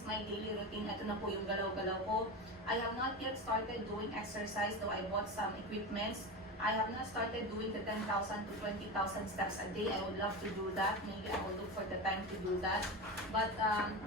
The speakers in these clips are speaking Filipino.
is my daily routine. Ito na po yung galaw-galaw ko. I have not yet started doing exercise, though I bought some equipments. I have not started doing the 10,000 to 20,000 steps a day. I would love to do that. Maybe I will look for the time to do that. But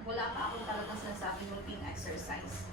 wala pa akong talagang sinasabing routine exercise.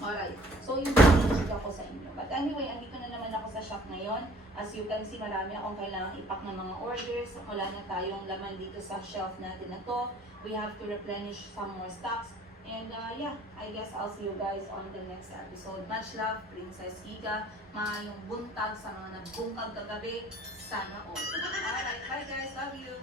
Alright, so yung pinag ako sa inyo. But anyway, andito na naman ako sa shop ngayon. As you can see, marami akong kailangang ipak ng mga orders. Wala na tayong laman dito sa shelf natin na to. We have to replenish some more stocks. And yeah, I guess I'll see you guys on the next episode. Much love, Princess Higa. Maayong buntag sa mga nagbungkag kagabi. Sana all. Alright, bye guys. Love you.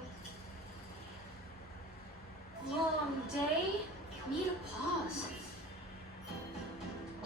Long day? Need a pause.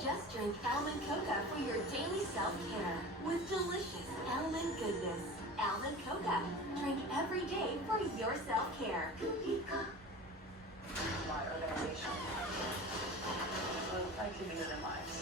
Just drink Almond Coca for your daily self-care with delicious almond goodness. Almond Coca. Drink every day for your self-care. My organization will try to minimize.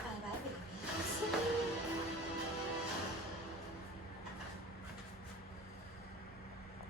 Bye-bye, baby.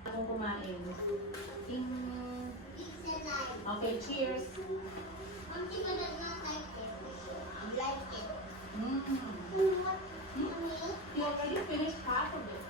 Akong kumain. Okay, cheers. You already finished half of it.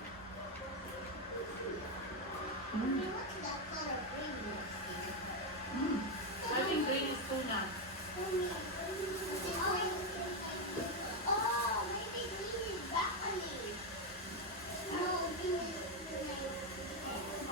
I think green is tuna.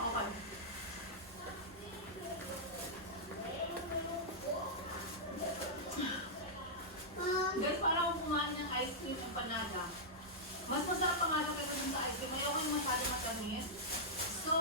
Okay. Guys, para akong kumain ng ice cream empanada. Mas masarap pa nga kaysa dun sa ice cream. Ayoko yung masyadong matamis. So,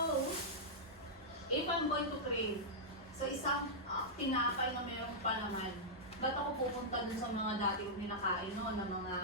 if I'm going to crave sa isang tinapay na mayroong palaman, ba't ako pupunta dun sa mga dati kong pinakain, no? Na mga,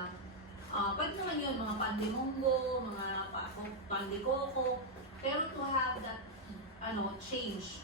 pwede naman yun, mga pandemunggo, mga pandekoko. Pero to have that, change.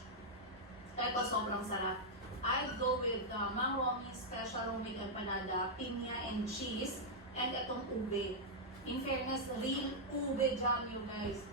Ito sobrang sarap. I'd go with Mang Romi's special homemade empanada, piña and cheese, and itong ube. In fairness, real ube jam you guys.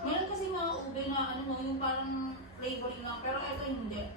Meron kasi mga ube na yung parang flavoring lang, pero ito hindi.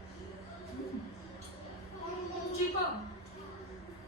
Chica!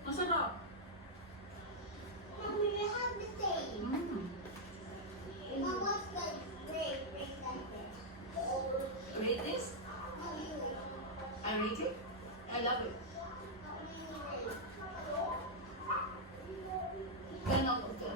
Masarap! Rate this? I rate it? I love it. 10 out of 10.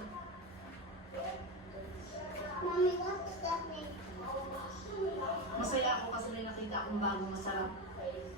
Masaya ako kasi may nakita akong bagong masarap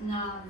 na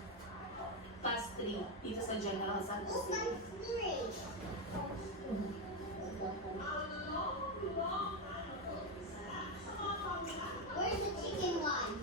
pastry dito sa General Santos. Where's the chicken one?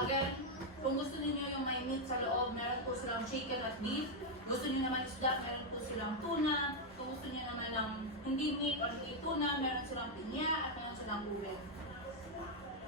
Again, kung gusto niyo yung may meat sa loob, meron po silang chicken at beef. Gusto niyo naman isda, meron po silang tuna. Kung gusto niyo naman ng hindi meat or hindi tuna, meron silang pinya at meron silang ube.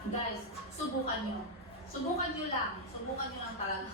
Guys, subukan niyo. Subukan niyo lang. Subukan niyo lang talaga.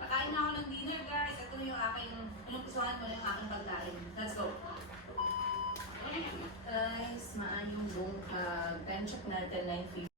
Kakain na ako ng dinner, guys. Ito yung aking, inupusuhan ko na yung aking pagkain. Let's go. Guys, maayong bungkag. Time check natin, 9:50.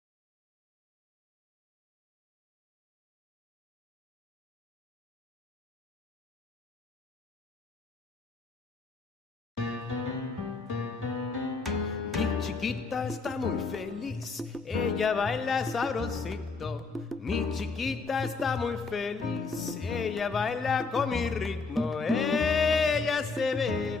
Mi chiquita está muy feliz, ella baila sabrosito. Mi chiquita está muy feliz, ella baila con mi ritmo. Ella se ve,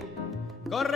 corre.